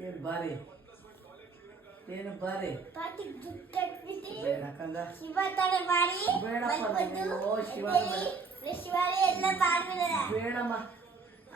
ಏನು ಬಾರಿ ಏನು ಬಾರಿ ಬೇಡ ಕಂದ ಬೇಡಪ್ಪ ಓ ಶಿವಾರಿ ಬೇಡಮ್ಮ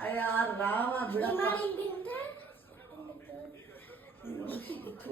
ಅಯ್ಯ ರಾಮ ಬಿಡಪ್ಪ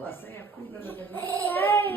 ಅಸಹ್ಯ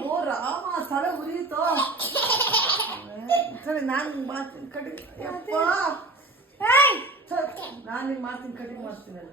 ಓ ರಾಮ ತಲೆ ಉರಿಯಿತೋ ಸರಿ ನಾನು ಮಾಡ್ತೀನಿ ಕಟಿಂಗ್ ಯಪ್ಪ ನಾನು ನಿಂಗೆ ಮಾಡ್ತೀನಿ ಕಟಿಂಗ್ ಮಾಡ್ತೀನಲ್ಲ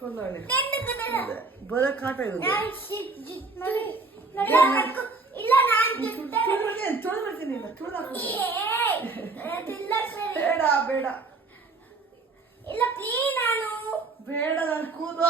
ಕೊಂದೋಳಿ ಬರೋ ಕಾಟ ಇರೋದು ತುಳಿದ್ಬಿಡ್ತೀನಿ ಇಲ್ಲ ಬೇಡ ಬೇಡ ಬೇಡ ನಾನು ಕೂದು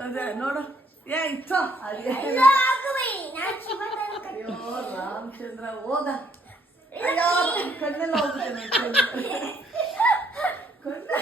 ಅದೇ ನೋಡು ಏ ಇತ್ತು ಅಯ್ಯೋ ರಾಮಚಂದ್ರ ಹೋಗ ಅಯ್ಯೋ ಕಣ್ಣೆಲ್ಲ ಹೋಗುತ್ತೆ ಕಣ್ಣು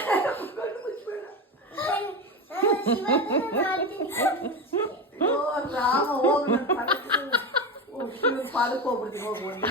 ಮುಚ್ಚಬೇಡ ಅಯ್ಯೋ ರಾಮ ಹೋಗ ಪಾದಕ್ಕೆ ಹೋಗ್ಬಿಡ್ತೀನಿ ಹೋಗಿ ಒಂದು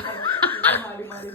ಮಾಡಿ ಮಾಡಿ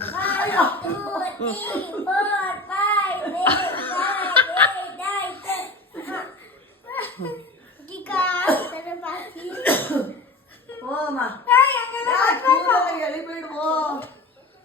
ಎಳಿಬೇಡ್ವೋ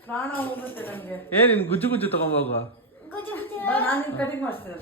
ಪ್ರಾಣ ಹೋಗುತ್ತೆ ನನಗೆ ಏ ನೀನು ಗುಜ್ಜು ಗುಜ್ಜು ತಗೊಂಬೋಗುವ ನಾನು ನಿನ್ ಕಟಿಂಗ್ ಮಾಡಿಸ್ತೇನೆ